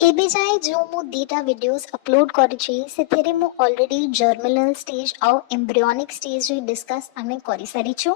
एबे जाए जो मु दीटा वीडियोस अपलोड करिछि सेथेरे मु ऑलरेडी जर्मिनल स्टेज और एम्ब्रियोनिक स्टेज रे डिस्कस आमे करि सारिछु।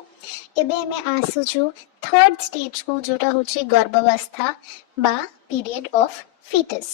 एबे हमें आसुछु थर्ड स्टेज को जोटा होछि गर्भावस्था बा पीरियड ऑफ फीटस।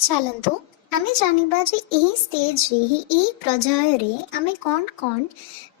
चलंतु आमे जानिबा जे एही स्टेज रे ही एही पर्याय रे आमे कोन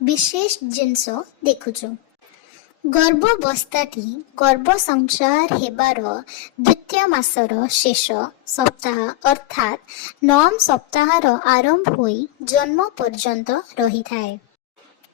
विशेष जिंस देखुछु। गर्भावस्थाटी गर्भ संचार हेबार द्वितीय मासर शेष सप्ताह अर्थात 9 सप्ताहर आरंभ होई जन्म पर्यंत रही थाए।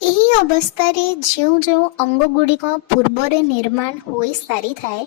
ଏହି ଅବସ୍ଥାରେ ଯେଉଁ ଯେଉଁ ଅଙ୍ଗ ଗୁଡ଼ିକ ପୂର୍ବରେ ନିର୍ମାଣ ହୋଇ ସାରିଥାଏ,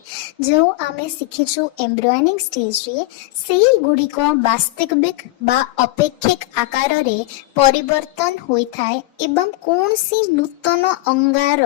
ଯେଉଁ ଆମେ ଶିଖିଛୁ ଏମ୍ବ୍ରିୟନିକ୍ ଷ୍ଟେଜରେ, ସେଇଗୁଡ଼ିକ ବାସ୍ତବିକ ବା ଅପେକ୍ଷିକ ଆକାରରେ ପରିବର୍ତ୍ତନ ହୋଇଥାଏ ଏବଂ କୌଣସି ନୂତନ ଅଙ୍ଗାର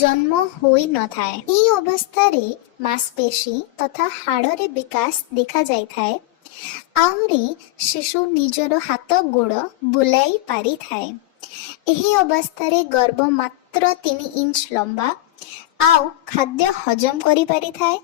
ଜନ୍ମ ହୋଇନଥାଏ। ଏହି ଅବସ୍ଥାରେ ମାଂସପେଶୀ ତଥା ହାଡ଼ରେ ବିକାଶ ଦେଖାଯାଇଥାଏ। ଆହୁରି ଶିଶୁ ନିଜର ହାତ ଗୋଡ଼ ବୁଲାଇ ପାରିଥାଏ। ଏହି ଅବସ୍ଥାରେ ଗର୍ଭ ମାତ୍ର 3 ଇଞ୍ଚ ଲମ୍ବା ଆଉ ଖାଦ୍ୟ ହଜମ କରିପାରିଥାଏ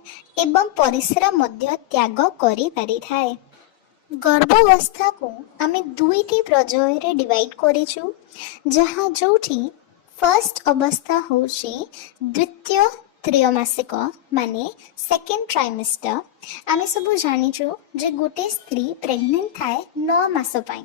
ଏବଂ ପରିସ୍ରା ମଧ୍ୟ ତ୍ୟାଗ କରିପାରିଥାଏ। ଗର୍ଭାବସ୍ଥାକୁ ଆମେ ଦୁଇଟି ପର୍ଯ୍ୟାୟରେ ଡିଭାଇଡ୍ କରିଛୁ, ଯାହା ଯୋଉଠି ଫାର୍ଷ୍ଟ ଅବସ୍ଥା ହେଉଛି ଦ୍ୱିତୀୟ ତ୍ରୈମାସିକ ମାନେ ସେକେଣ୍ଡ ଟ୍ରାଇମେଷ୍ଟର। ଆମେ ସବୁ ଜାଣିଛୁ ଯେ ଗୋଟେ ସ୍ତ୍ରୀ ପ୍ରେଗନେଣ୍ଟ ଥାଏ 9 ମାସ ପାଇଁ।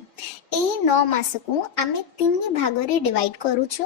ଏହି 9 ମାସକୁ ଆମେ 3 ଭାଗରେ ଡିଭାଇଡ୍ କରୁଛୁ।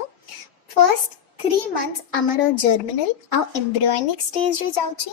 ଫାର୍ଷ୍ଟ 3 months ଆମର ଜର୍ମିନାଲ ଆଉ ଏମ୍ବ୍ରିୟନିକ୍ ଷ୍ଟେଜରେ ଯାଉଛି।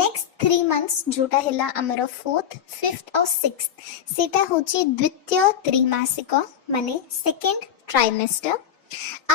ନେକ୍ସଟ 3 months ଯୋଉଟା ହେଲା ଆମର 4th, 5th ଆଉ 6th, ସେଇଟା ହେଉଛି ଦ୍ୱିତୀୟ ତ୍ରୈମାସିକ ମାନେ ସେକେଣ୍ଡ ଟ୍ରାଇମେଷ୍ଟର।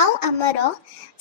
ଆଉ ଆମର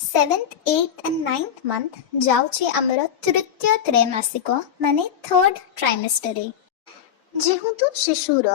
7th, 8th and 9th month ଯାଉଛି ଆମର ତୃତୀୟ ତ୍ରୈମାସିକ ମାନେ ଥର୍ଡ ଟ୍ରାଇମେଷ୍ଟରରେ। ଯେହେତୁ ଶିଶୁର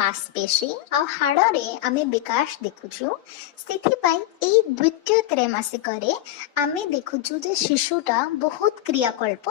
ମାଂସପେଶୀ ଆଉ ହାଡ଼ରେ ଆମେ ବିକାଶ ଦେଖୁଛୁ, ସେଥିପାଇଁ ଏଇ ଦ୍ୱିତୀୟ ତ୍ରୈମାସିକରେ ଆମେ ଦେଖୁଛୁ ଯେ ଶିଶୁଟା ବହୁତ କ୍ରିୟାକଳ୍ପ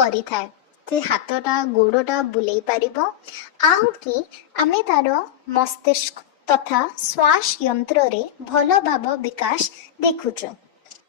କରିଥାଏ। ସେ ହାତଟା ଗୋଡ଼ଟା ବୁଲେଇ ପାରିବ। ଆହୁରି ଆମେ ତାର ମସ୍ତିଷ୍କ ତଥା ଶ୍ୱାସ ଯନ୍ତ୍ରରେ ଭଲ ଭାବ ବିକାଶ ଦେଖୁଛୁ।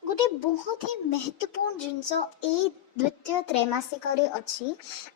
ଗୋଟେ ବହୁତ ହି ମହତ୍ୱପୂର୍ଣ୍ଣ ଜିନିଷ ଏଇ ଦ୍ୱିତୀୟ ତ୍ରୈମାସିକରେ ଅଛି।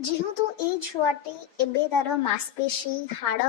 ଯେହେତୁ ଏଇ ଛୁଆଟି ଏବେ ତାର ମାଂସପେଶୀ ହାଡ଼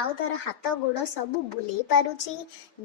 ଆଉ ତାର ହାତ ଗୋଡ଼ ସବୁ ବୁଲେଇ ପାରୁଛି,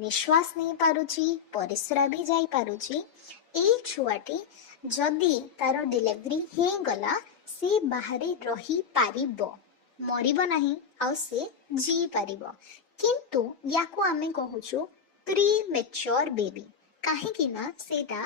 ନିଶ୍ୱାସ ନେଇ ପାରୁଛି, ପରିସ୍ରା ବି ଯାଇପାରୁଛି, ଏଇ ଛୁଆଟି ଯଦି ତାର ଡେଲିଭରି ହେଇଗଲା ସେ ବାହାରେ ରହିପାରିବ, ମରିବ ନାହିଁ ଆଉ ସେ ଜିଇ ପାରିବ। କିନ୍ତୁ ୟାକୁ ଆମେ କହୁଛୁ ପ୍ରି ମେଚ୍યોର ବେବି। କାହିଁକି ନା ସେଇଟା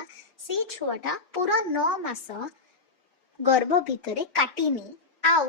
ସେ ଛୁଆଟା ପୁରା 9 ମାସ ଗର୍ଭ ଭିତରେ କାଟିନି ଆଉ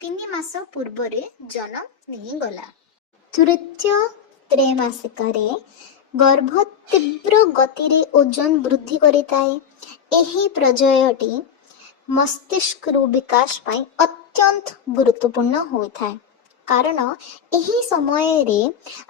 3 ମାସ ପୂର୍ବରେ ଜନ୍ମ ନେଇଗଲା। ତୃତୀୟ ତ୍ରୈମାସିକରେ ଗର୍ଭ ତୀବ୍ର ଗତିରେ ଓଜନ ବୃଦ୍ଧି କରିଥାଏ। ଏହି ପର୍ଯ୍ୟାୟଟି ମସ୍ତିଷ୍କର ବିକାଶ ପାଇଁ ଅତ୍ୟନ୍ତ ଗୁରୁତ୍ୱପୂର୍ଣ୍ଣ ହୋଇଥାଏ। କାରଣ ଏହି ସମୟରେ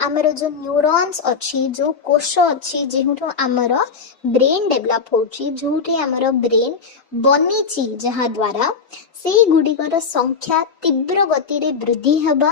ଆମର ଯେଉଁ ନ୍ୟୁରନ୍ସ ଅଛି, ଯେଉଁ କୋଷ ଅଛି, ଯେଉଁଠୁ ଆମର ବ୍ରେନ୍ ଡେଭଲପ ହେଉଛି, ଯେଉଁଠି ଆମର ବ୍ରେନ୍ ବନିଛି, ଯାହାଦ୍ୱାରା ସେଇଗୁଡ଼ିକର ସଂଖ୍ୟା ତୀବ୍ର ଗତିରେ ବୃଦ୍ଧି ହେବା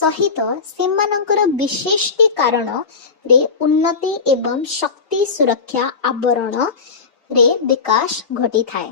ସହିତ ସେମାନଙ୍କର ବିଶେଷ କାରଣରେ ଉନ୍ନତି ଏବଂ ଶକ୍ତି ସୁରକ୍ଷା ଆବରଣରେ ବିକାଶ ଘଟିଥାଏ।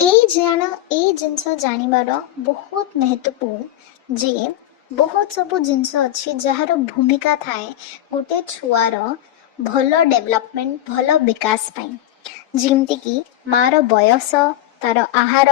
ଏଇ ଜିନିଷ ଜାଣିବାର ବହୁତ ମହତ୍ୱପୂର୍ଣ୍ଣ ଯେ ବହୁତ ସବୁ ଜିନିଷ ଅଛି ଯାହାର ଭୂମିକା ଥାଏ ଗୋଟେ ଛୁଆର ଭଲ ଡେଭଲପମେଣ୍ଟ, ଭଲ ବିକାଶ ପାଇଁ। ଯେମିତିକି ମାର ବୟସ, ତାର ଆହାର,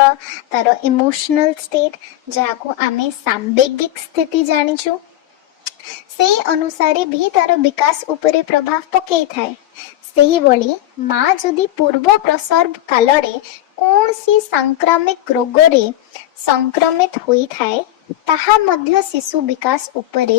ତାର ଇମୋସନାଲ ଷ୍ଟେଟ୍, ଯାହାକୁ ଆମେ ସାମ୍ବେଗିକ ସ୍ଥିତି ଜାଣିଛୁ, ସେଇ ଅନୁସାରେ ବି ତାର ବିକାଶ ଉପରେ ପ୍ରଭାବ ପକେଇଥାଏ। ସେହିଭଳି ମା ଯଦି ପୂର୍ବ ପ୍ରସବ କାଳରେ କୌଣସି ସାଂକ୍ରାମିକ ରୋଗରେ ସଂକ୍ରମିତ ହୋଇଥାଏ, ତାହା ମଧ୍ୟ ଶିଶୁ ବିକାଶ ଉପରେ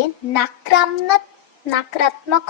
ନକାରାତ୍ମକ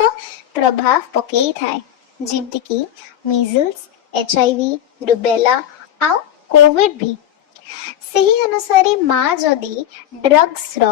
ପ୍ରଭାବ ପକେଇଥାଏ। ଯେମିତିକି ମିଜଲ୍ସ, HIV, ରୁବେଲା ଆଉ କୋଭିଡ ବି। ସେହି ଅନୁସାରେ ମା ଯଦି ଡ୍ରଗ୍ସର,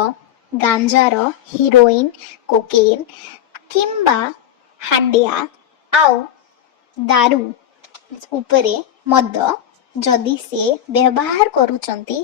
ଗାଞ୍ଜାର, ହିରୋଇନ, କୋକେନ୍ କିମ୍ବା ହାଣ୍ଡିଆ ଆଉ ଦାରୁ ଉପରେ ମଦ ଯଦି ସେ ବ୍ୟବହାର କରୁଛନ୍ତି,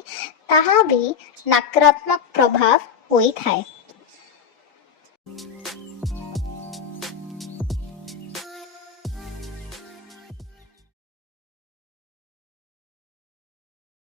ତାହା ବି ନକାରାତ୍ମକ ପ୍ରଭାବ ହୋଇଥାଏ।